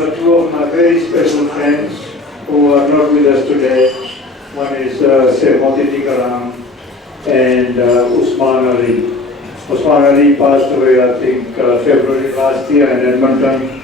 remember two of my very special friends who are not with us today. One is Sehmati Tikaram and Usman Ali. Usman Ali passed away, I think, February last year in Edmonton.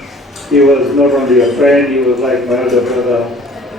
He was not only a friend, he was like my elder brother,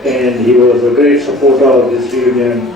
and he was a great supporter of this reunion.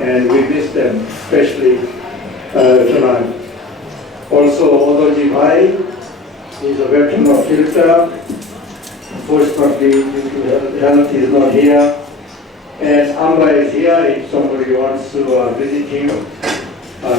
And we miss them, especially tonight. Also, Odoji Bhai, he's a veteran of FILTA. Unfortunately, due to health, he is not here. And Amra is here if somebody wants to visit him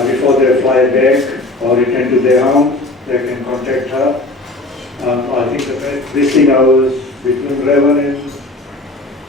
before they fly back or return to their home, they can contact her. I think the visiting hours between 11 and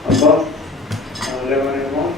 above, 11 and 1.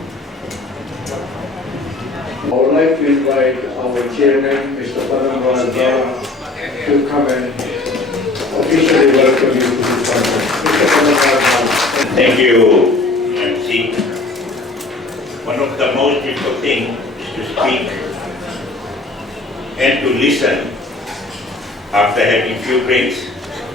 I would like to invite our chairman, Mr. Padam Rajda, to come and officially welcome you to this conference. Mr. Padam Rajda. Thank you, MC. One of the most difficult things is to speak and to listen after having few drinks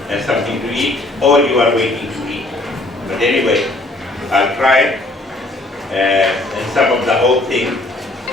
and something to eat, or you are waiting to eat. But anyway, I'll try and sum up the whole thing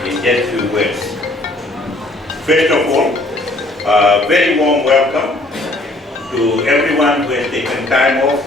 in just few words. First of all, a very warm welcome to everyone who has taken time off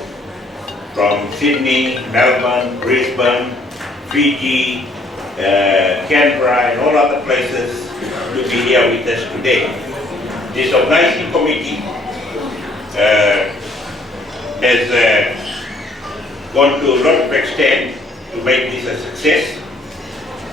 from Sydney, Melbourne, Brisbane, Fiji, Canberra, and all other places to be here with us today. This organizing committee has gone to a lot of extent to make this a success,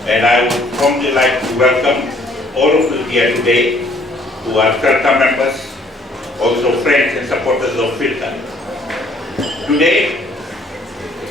and I would warmly like to welcome all of you here today who are FILTA members, also friends and supporters of FILTA. Today,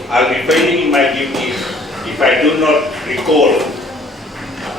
I'll be failing in my duties if I do not recall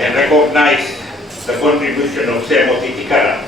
and recognize the contribution of Sehmati Tikaram.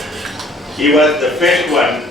He was the first one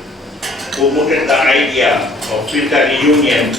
who mooted the idea of FILTA reunion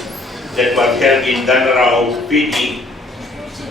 that was held in Danarau, Fiji.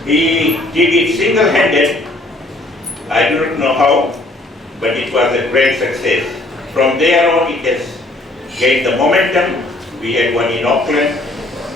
He did it single-handed. I do not know how, but it was a great success. From there on, it has gained the momentum. We had one in Auckland,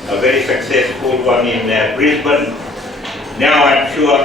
a very successful one in Brisbane. Now I'm sure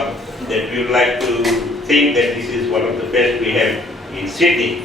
that we would like to think that this is one of the best we have in Sydney.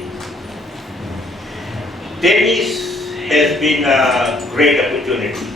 Tennis has been a great opportunity,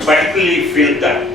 particularly FILTA.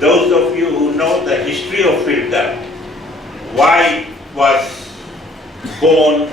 Those of you who know the history of FILTA, why it was born,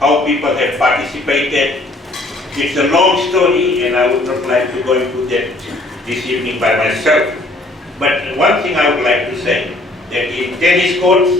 how people have participated, it's a long story and I would not like to go into that this evening by myself. But one thing I would like to say, that in tennis courts,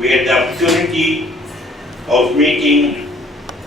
we had the opportunity of meeting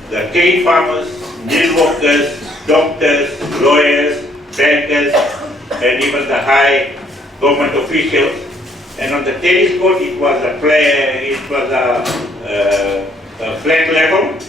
the cane farmers, mill workers, doctors, lawyers, bankers, and even the high government officials. And on the tennis court, it was a flat level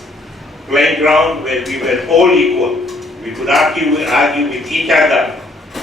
playing ground where we were all equal. We could argue with each other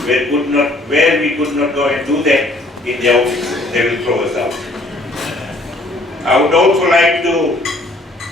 where we could not go and do that in the office. They will throw us out. I would also like to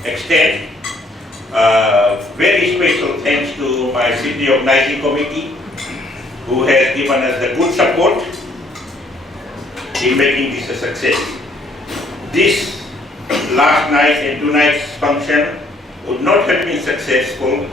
extend very special thanks to my Sydney Organizing Committee, who has given us the good support in making this a success. This last night and tonight's function would not have been successful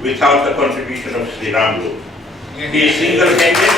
without the contribution of Sri Ramlu. He is single-handed.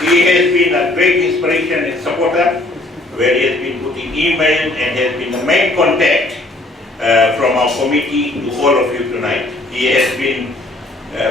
He has been a great inspiration and supporter, where he has been putting email and has been the main contact from our committee to all of you tonight. He has been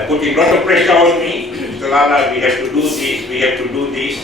putting a lot of pressure on me. Mr. Lala, we have to do this, we have to do this.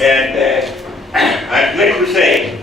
And I'm glad to say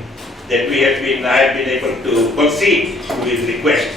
that I have been able to concede to his request.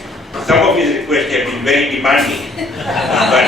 Some of his requests have been very demanding, but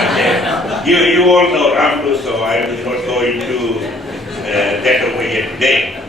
you all know Ramlu, so I will not go into that over here today.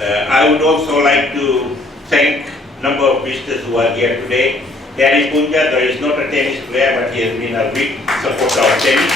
I would also like to thank a number of visitors who are here today. Harry Punja, though he is not a tennis player, but he has been a big supporter of tennis.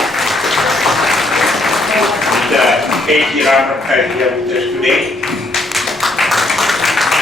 Mr. K.G. Ramanatha is here with us today.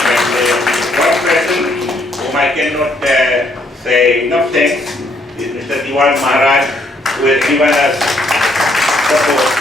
And one person whom whom I cannot say enough thanks, is Mr. Diwan Maharaj, who has given us support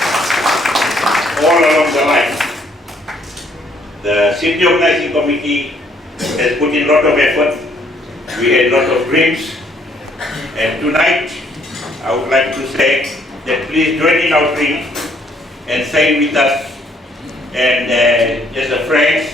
all along the line. The city organizing committee has put in a lot of effort. We had a lot of dreams. And tonight, I would like to say that please join in our dreams and sign with us. And as a friend,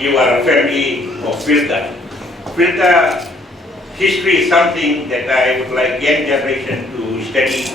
you are a family of FILTA. FILTA history is something that I would like young generation to study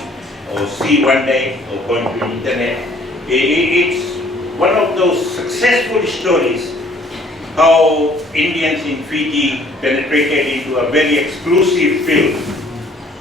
or see one day or go to the internet. It's one of those successful stories how Indians in Fiji penetrated into a very exclusive field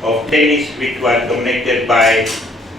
of tennis which was dominated by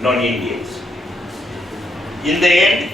non-Indians. In the end,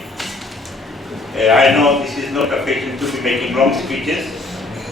I know this is not a occasion to be making long speeches.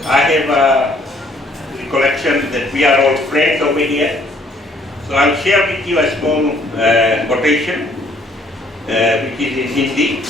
I have a recollection that we are all friends over here. So I'll share with you a small quotation which is in Hindi,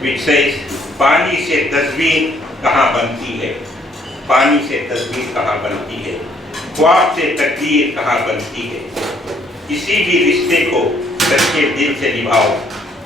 which says, पानी से तस्वीर कहाँ बनती है, पानी से तस्वीर कहाँ बनती है, ख्वाब से तकदीर कहाँ बनती है, किसी भी रिश्ते को सच्चे दिल से निभाओ,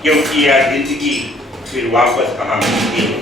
क्योंकि यह जिंदगी फिर वापस कहाँ मिलती है।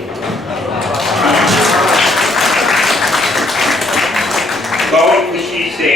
बहुत खुशी से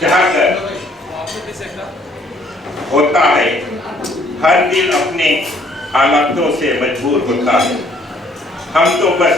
चाहकर होता है, हर दिल अपने हालातों से मजबूर होता है। हम तो बस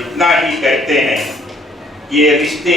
इतना ही कहते हैं कि ये रिश्ते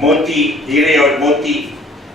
मोती, हीरे और मोती,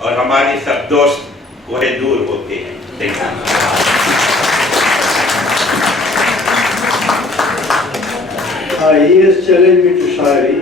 और हमारे सब दोस्त वह दूर होते हैं। He has challenged me to Shari.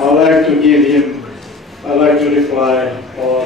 I'd like to give him, I'd like to reply or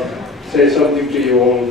say something to you all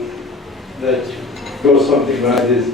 that goes something like this.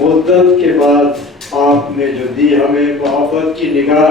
मुद्दत के बाद आपने जो दी हमें मोहब्बत की निगाह,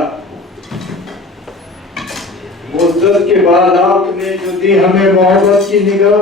मुद्दत के बाद आपने जो दी हमें मोहब्बत की निगाह,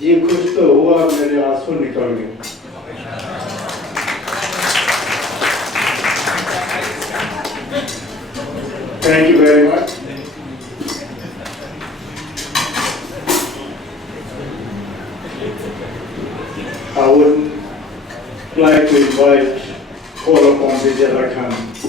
जी खुश तो हुआ मेरे आंसू निकल गए। Thank you very much. I would like to invite Kolapon Vijayarakan to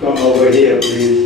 come over here, please,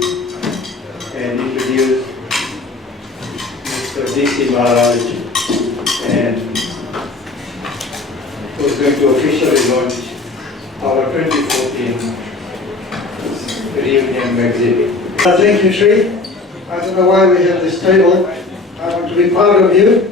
and introduce Mr. D.C. Maharaj, and who's going to officially launch our 2014 reunion exhibit. Thank you, Sri. I don't know why we have this table. I want to be proud of you.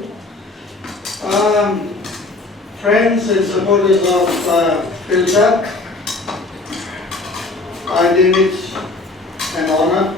Friends and supporters of FILTA, I deem it an honor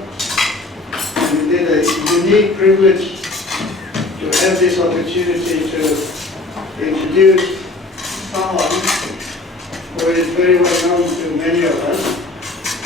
and indeed a unique privilege to have this opportunity to introduce someone who is very well known to many of us,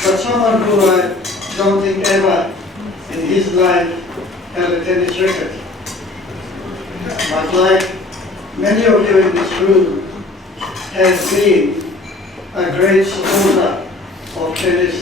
but someone who I don't think ever in his life held a tennis racket. But like many of you in this room have been a great supporter of tennis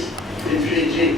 in Fiji.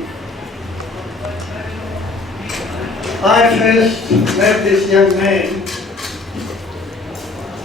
I first met this young man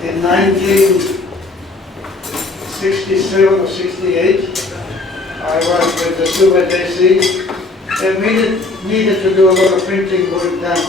in 1967 or 68. I was with the Suba JC and we needed to do a lot of printing work done.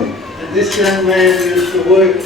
And this young man used to work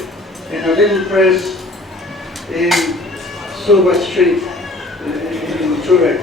in a little press in Suba Street in Turek.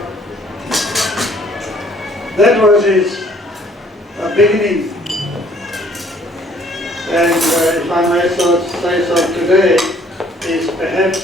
That was his beginning. And if I may say so today, is perhaps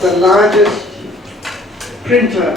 the largest printer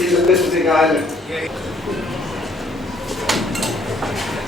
in the Pacific Island.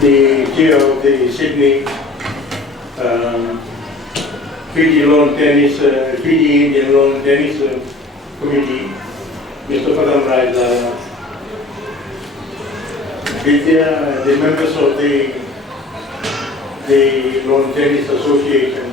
The chair of the Sydney Fiji Lawn Tennis, Fiji Indian Lawn Tennis Committee, Mr. Padam Raj, Vidya, the members of the Lawn Tennis Association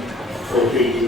of Fiji,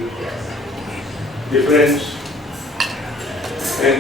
the friends And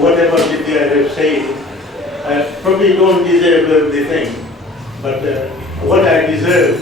whatever Vidya have said, I probably don't deserve everything, but what I deserve,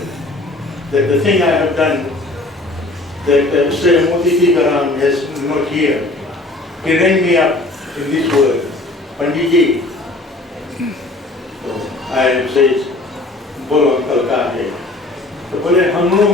that the thing I have done, that Sri Modi Garam is not here. He rang me up in this word, Panditji. So I said, बोलो uncle का है, तो बोले हम लोग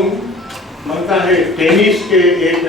मानता है tennis के एक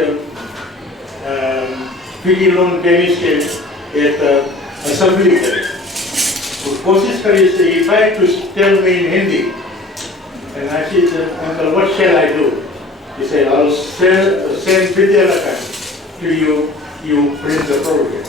फ्री लोन टेनिस के एक असेंबली करें, तो कोशिश करिए से he tried to tell me in Hindi, and I said, uncle, what shall I do? He said, I'll send Vidyalaka to you, you print the program.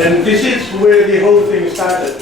And this is where the whole thing started.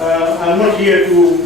I'm not here to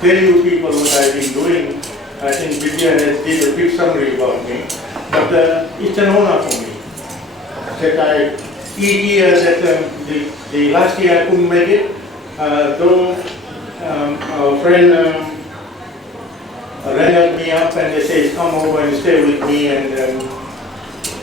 tell you people what I've been doing. I think Vidya has did a big summary about me, but it's an honor for me. That I eat here, that the last year I couldn't make it, though our friend rang me up and they said, come over and stay with me, and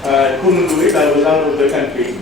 I couldn't do it, I was out of the country.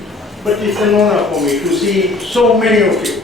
But it's an honor for me to see so many of you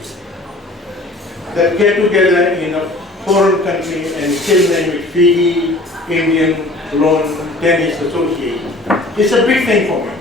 that get together in a foreign country and still name it Fiji Indian Lawn Tennis Association. It's a big thing for me.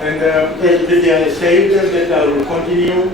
And as Vidya has said, that I will continue,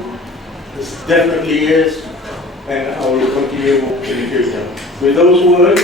this definitely is, and I will continue in the future. With those words,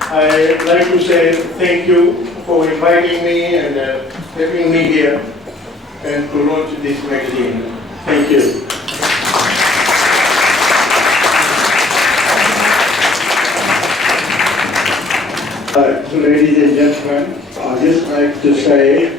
I'd like to say thank you for inviting me and having me here and to launch this magazine. Thank you. Ladies and gentlemen, I'd just like to say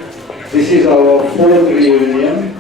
this is our fourth reunion,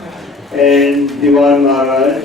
and Diwan Maharaj,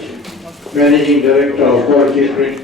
Managing Director of Quality Print,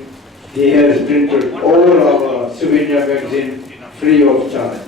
he has printed all our souvenir magazine free of charge.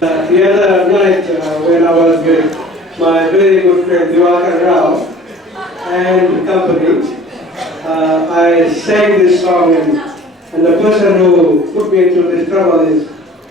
The other night when I was with my very good friend Diwakar Rao and company, I sang this song, and the person who put me into this trouble is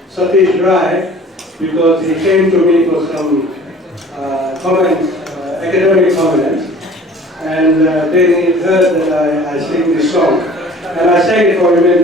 Satish Rai, because he came to me for some comments, academic comments, and then he heard that I sing this song, and I sang it for him, and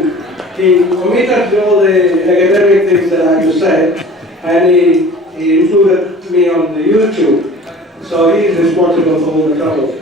he omitted all the academic things that I used to say, and he included me on the YouTube, so he is responsible for all the trouble.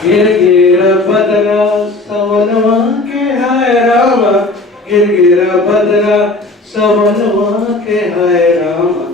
Gira Badra Savanwa ke hai Rama, Gira Badra Savanwa ke hai Rama,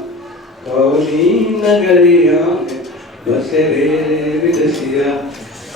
Kauni Nagariya mein base re vidasiya,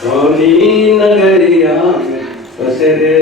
Kauni Nagariya mein base re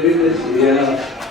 vidasiya,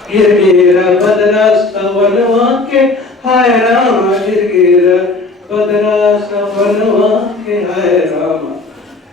Gira Badra Savanwa ke hai Rama, Gira Badra Savanwa ke hai Rama,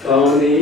Kauni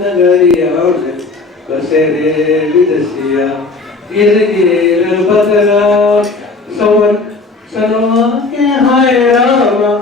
Nagariya mein base re vidasiya, Gira Badra Savanwa ke hai Rama,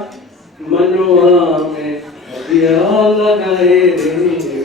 Manwa mein agiya lagaye re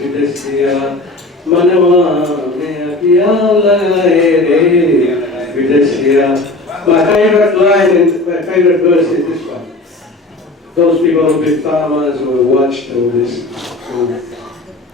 vidasiya, Manwa mein agiya lagaye re vidasiya. My favorite line and my favorite verse is this one. Those people who've been farmers who have watched all this.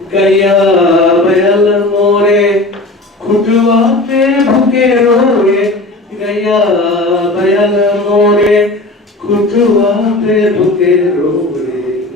Gaya bayal more, khutwa pe bhuke roye. Gaya bayal more, khutwa pe bhuke roye.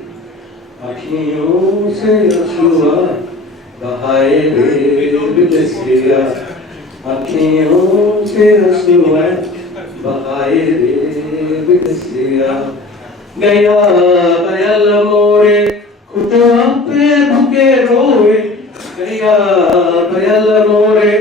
Akhiyon se ashuwa bahaye re vidasiya. Akhiyon se ashuwa bahaye re vidasiya. Gaya bayal more, khutwa pe bhuke roye. Gaya bayal more,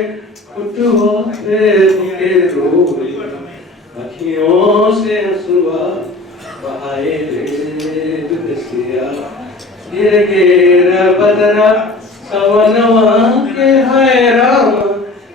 khutwa pe bhuke roye. Akhiyon se ashuwa bahaye re vidasiya. Gira Badra Savanwa ke hai Rama,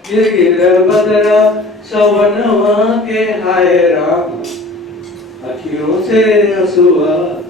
Gira Badra Savanwa ke hai Rama, Akhiyon se ashuwa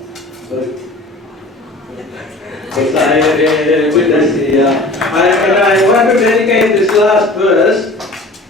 bahaye re vidasiya. And I want to dedicate this last verse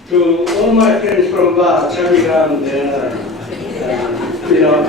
to all my friends from Ba, Chaviram,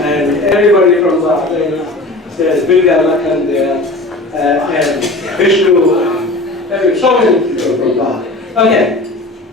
and everybody from Ba. There's Bilga Lakan there, and Vishnu, and so many people from Ba. Okay,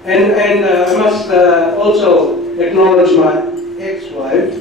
and I must also acknowledge my ex-wife,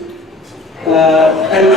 and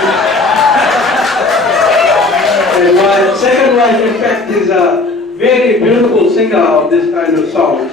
my second wife, in fact, is a very beautiful singer of this kind of songs.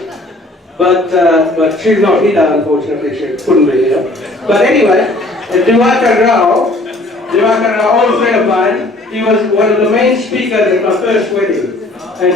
But she's not here, unfortunately. She couldn't be here. But anyway, Diwakar Rao, old friend of mine, he was one of the main speakers at my first wedding, and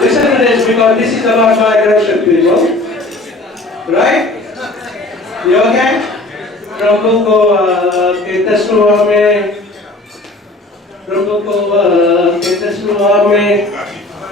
listen to this because this is about migration, people. Right? You okay? प्रभु को के तस्नुआ में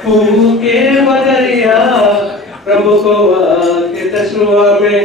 कुहू के बदरिया प्रभु को के तस्नुआ में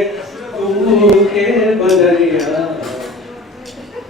कुहू के बदरिया.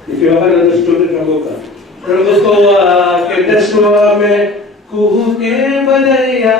If you haven't understood it, प्रभु को के तस्नुआ में कुहू के बदरिया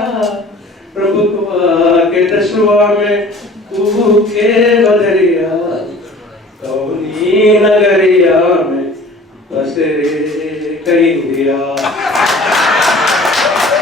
प्रभु को के तस्नुआ में कुहू के बदरिया कौनी नगरिया में बसे कहीं दिया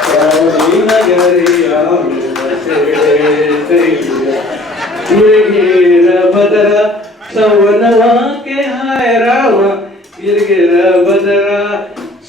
कौनी नगरिया में बसे कहीं दिया गिर बदरा सवनवा के हाय रामा गिर बदरा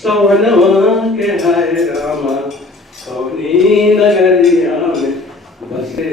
सवनवा के हाय रामा कौनी नगरिया में बसे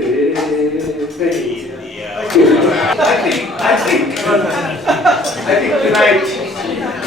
कहीं I think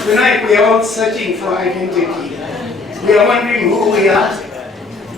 tonight we are all searching for identity. We are wondering who we are,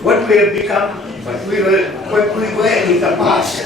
what we have become, what we were in the past.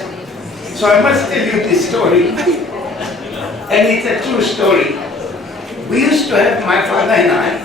So I must tell you this story, and it's a true story. We used to have, my father and I,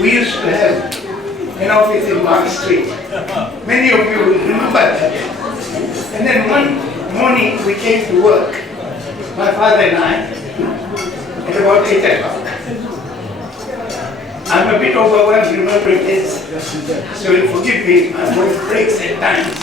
we used to have an office in Mark Street. Many of you will remember that. And then one morning we came to work, my father and I, at about 8 o'clock. I'm a bit overwhelmed remembering this, so you'll forgive me, my voice breaks at times.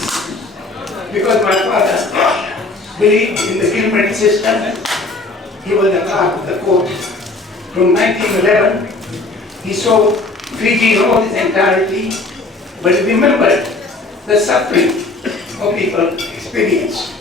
Because my father believed in the Gilman system. He was a clerk of the court. From 1911, he saw Fiji in all its entirety, but he remembered the suffering of people experienced.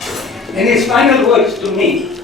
And his final words to me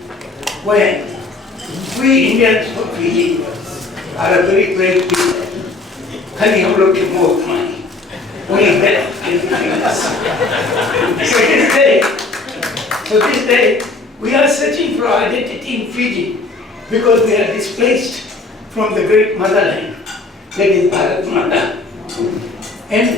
were, we Indians from Fiji are a very brave people. Khali hum log ke moh mani. Only better can be us. So this day, we are searching for our identity in Fiji because we are displaced from the great motherland, that is Bharat Mata. And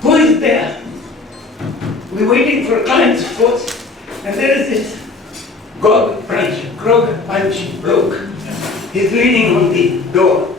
who is there? We're waiting for clients, of course, and there is this grog punch bloke. He's leaning on the door,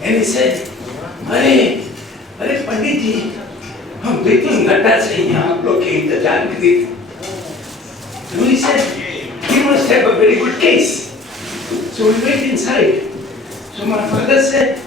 and he said, अरे पंडित जी, हम बिल्कुल घटा से यहाँ आप लोग के इंतजार में थे. So he said, he must have a very good case. So we went inside. So my father said,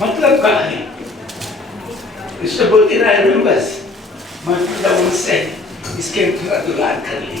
मतलब क्या है? Mr. Bhutira remembers. My father once said, इसके थोड़ा दुलार कर ली.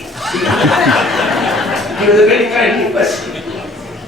He was a very kindly person.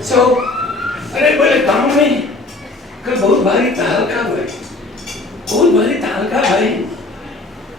So, अरे बोले गांव में कल बहुत भारी तहलका हुआ है. बहुत भारी तहलका भाई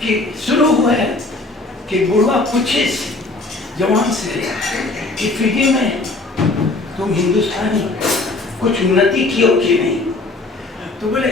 कि शुरू हुआ है कि बुढ़वा पूछे जवान से कि फिजी में तुम हिंदुस्तानी कुछ उन्नति की हो कि नहीं. तो बोले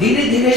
धीरे धीरे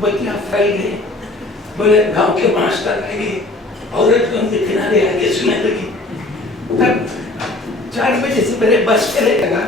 बतिया फैल गए. बोले गांव के मास्टर आए, औरत के किनारे आके सुनने लगी. तब 4 बजे से पहले बस चले लगा.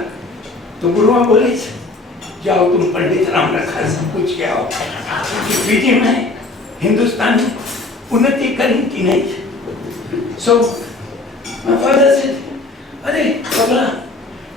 तो बुढ़वा बोले जाओ तुम पंडित राम रखा सब कुछ क्या हो कि फिजी में हिंदुस्तान उन्नति करें कि नहीं. So my father said, अरे कबला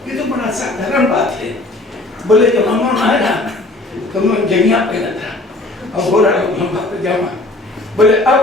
ये तो बड़ा साधारण बात है. बोले जब हम आया तो मैं जंगिया पहना था और बोला लंबा पजामा. बोले अब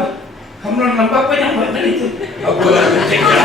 हम लोग लंबा पजामा पहने थे अब बोला जंगिया.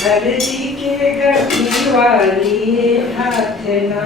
हरदी के गठी वाली हाथ ना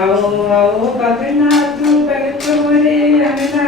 आओ आओ बगना तू बग तोरे अंगना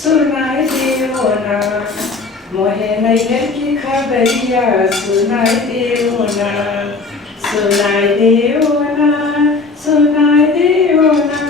सुनाई देओ ना मोहे नैयर की खबरिया सुनाई देओ ना सुनाई देओ ना सुनाई देओ ना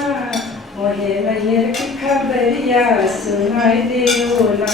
मोहे नैयर की खबरिया सुनाई देओ ना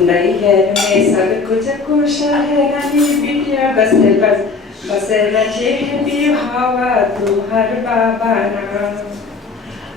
नैयर में सब कुछ कुशल है रानी बिटिया बस रचे है बिहावा तू हर बाबा ना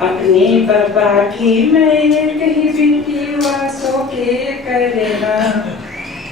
अपने बाबा की मैं एक ही बिटी वासो के करना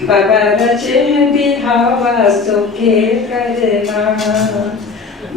बाबा रचे है बिहावा सो के करना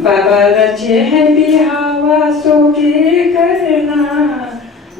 बाबा रचे है बिहावा सो के करना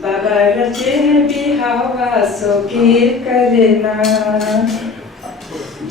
बाबा रचे है बिहावा सो के करना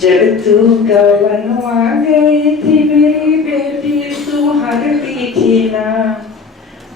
जब तू गवनवा गई थी मेरी बेटी तुम्हार पीठी ना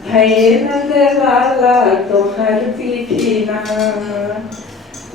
भये नंद लाला तुम्हार पीठी ना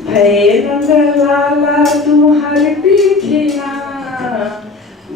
भये नंद लाला तुम्हार पीठी ना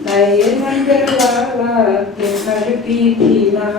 भये नंद लाला तुम्हार पीठी ना.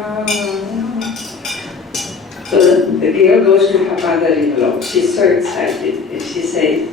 So the girl goes to her mother-in-law. She's so excited and she says,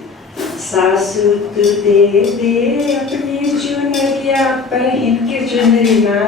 सासू तू दे दे अपनी चुनरिया पहन के चुनरी ना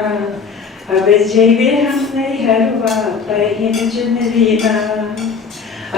अब जैबे हम नहीं हरवा पहन चुनरी ना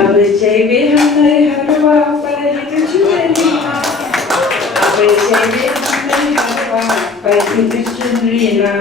अब जैबे हम नहीं हरवा पहन चुनरी ना अब जैबे हम नहीं हरवा पहन चुनरी ना.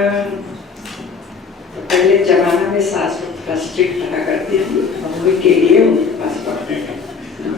पहले जमाना में सासू का स्ट्रिक्ट रहा करती थी मम्मी के लिए उनके पास पढ़ते थे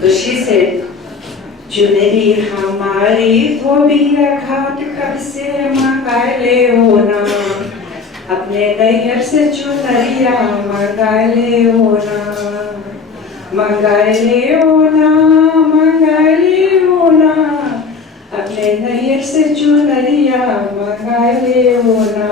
तो she said चुनरी हमारी धोबिया घाट कब से मंगा ले ना अपने नैहर से चुनरिया मंगा ले ना मंगा ले ना मंगा ले ना अपने नैहर से चुनरिया मंगा ले ना.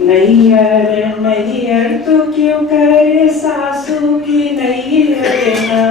नैहर नैहर तो क्यों करे सासू की नैहर ना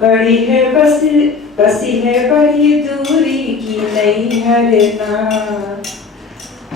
बड़ी है बसी है बड़ी दूरी की नैहर ना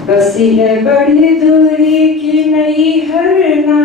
बसी है बड़ी दूरी की नैहर ना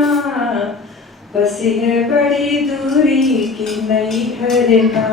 बसी है बड़ी दूरी की नैहर ना.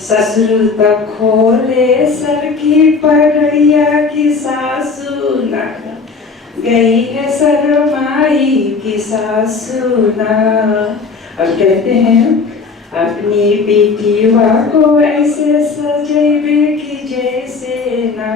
ससुर तक खोले सर की पगड़िया की सासू ना गई है शरमाई की सासू ना. अब कहते हैं अपनी बेटीवा को ऐसे सजेबे की जैसे ना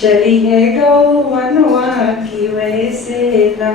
चली है गौवनवा की वैसे ना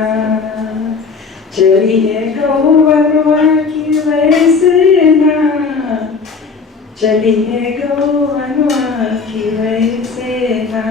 चली है गौवनवा की वैसे ना चली है गौवनवा की वैसे ना.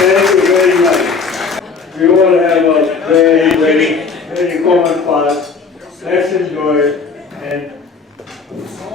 Thank you very much. We all have a very common past. Let's enjoy it. And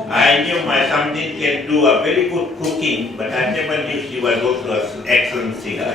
I knew my something can do a very good cooking, but I never knew she was also an excellent singer.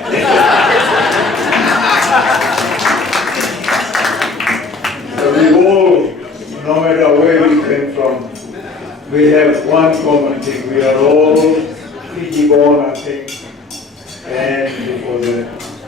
so we all, no matter where we came from, we have one common thing. We are all Fiji born, I think. And before that,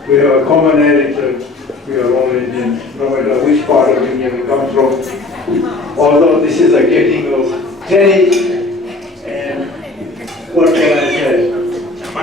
we have a common heritage. We are all Indian, no matter which part of India we come from. Although this is a getting of tennis, and what can I say?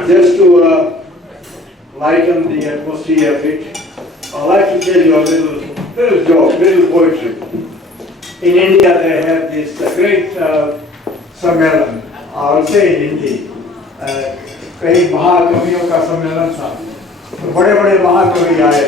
Just to lighten the atmosphere a bit, I'd like to tell you a little joke, little poetry. In India, they have this great सम्मेलन, I'll say in Hindi. कई महाकवियों का सम्मेलन था तो बड़े बड़े महाकवि आए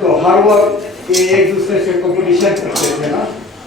तो हर वक्त ये एक दूसरे से कंपटीशन करते थे ना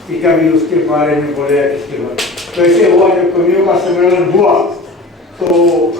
कि कभी उसके बारे में बोले या किसके बारे में. तो ऐसे हुआ जब कवियों का सम्मेलन हुआ तो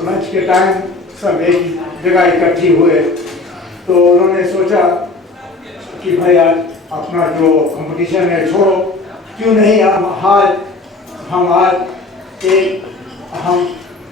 लंच के टाइम सब एक जगह इकट्ठी हुए तो उन्होंने सोचा कि भाई आज अपना जो कंपटीशन है छोड़ो क्यों नहीं हम आज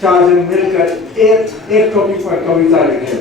चार जन मिलकर एक टॉपिक पर कविता लिखे.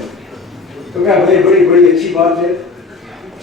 तो क्या भाई बड़ी बड़ी अच्छी बात है।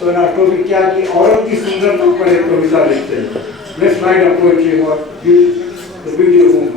तो ना टॉपिक क्या कि औरत की सुंदरता पर एक कविता लिखते हैं। Let's write a poetry about the beauty of woman.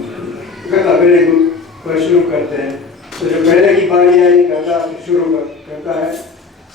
कहता वेरी गुड, तो शुरू करते हैं। तो जो पहले की बारी आई कहता शुरू करता है,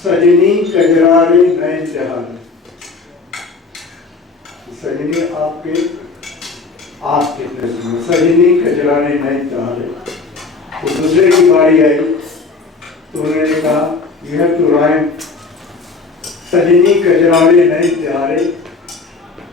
सजनी कजरारे नैन जहान। सजनी आपके आप कितने सुंदर, सजनी कजरारे नैन जहान। तो दूसरे की बारी आई तो उन्होंने कहा यू हैव टू राइट, सजनी कजरारे नैन तिहारे,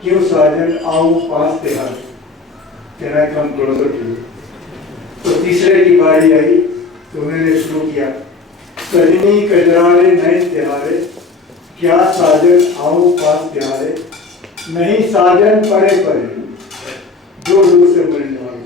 क्यों साजन आऊं पास तिहारे, can I come closer to you. तो तीसरे की बारी आई तो उन्होंने शुरू किया, सजनी कजरारे नैन तिहारे, क्या साजन आऊं पास तिहारे, नहीं साजन परे परे, दूर दूर से मिलने वाले।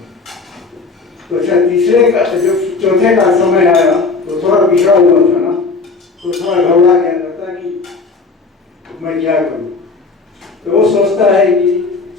तो अच्छा तीसरे का जो चौथे का समय आया तो थोड़ा पिछड़ा हुआ था ना, तो थोड़ा घबरा गया था कि मैं क्या करूं। तो वो सोचता है कि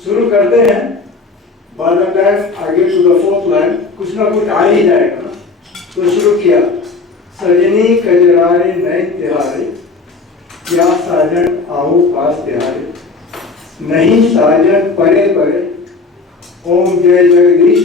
शुरू करते हैं, बाद में टाइम आगे टू द फोर्थ लाइन कुछ ना कुछ आ ही जाएगा ना। तो शुरू किया, सजनी कजरारे नैन तिहारे, क्या साजन आऊं पास तिहारे, नहीं साजन परे परे, ओम जय Jagdish.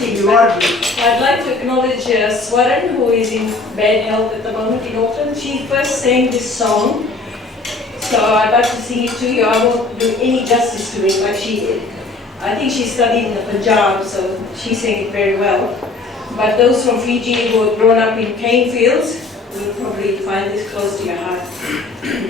I'd like to acknowledge Swaran, who is in bad health at the moment in Auckland. She first sang this song, so I'd like to sing it to you. I won't do any justice to it, but I think she studied in the Punjab, so she sang it very well. But those from Fiji who have grown up in cane fields will probably find this close to your heart.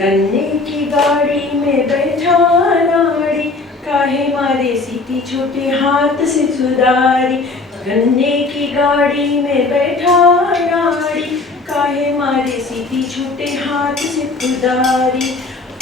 गन्ने की गाड़ी में बैठा नाड़ी, काहे मारे सीती छोटे हाथ से सुधारी। गन्ने की गाड़ी में बैठा नाड़ी, काहे मारे सीती छोटे हाथ से सुधारी।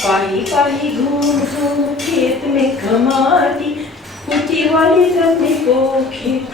पाही पाही घूम घूम खेत में कमाती, कुटी वाली गन्ने को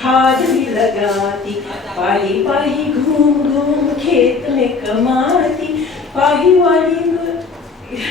खाद भी लगाती। पाही पाही घूम घूम खेत में कमाती, पाही वाली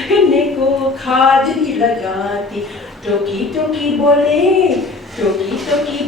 गन्ने को खाद भी लगाती। टोकी टोकी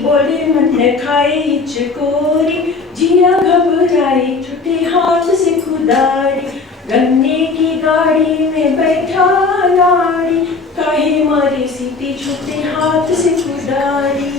बोले मन न खाए हिचकोरी, जिया घबराई छुटे हाथ से खुदारी। गन्ने की गाड़ी में बैठा लाड़ी, काहे मारे सीती छुटे हाथ से खुदारी।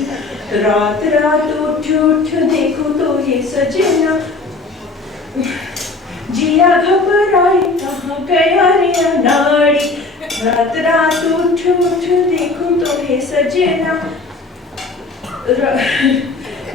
रात रात उठ उठ देखो तो ये सजना, जिया घबराई कहाँ गया रे अनाड़ी। रात रात उठ उठ देखूं तो हे सजना,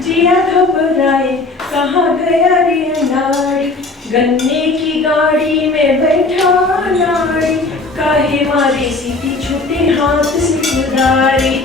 जिया घबराए कहाँ गया रे अनाड़ी। गन्ने की गाड़ी में बैठा नाड़ी, काहे मारे सीधी छोटे हाथ से खुदारी।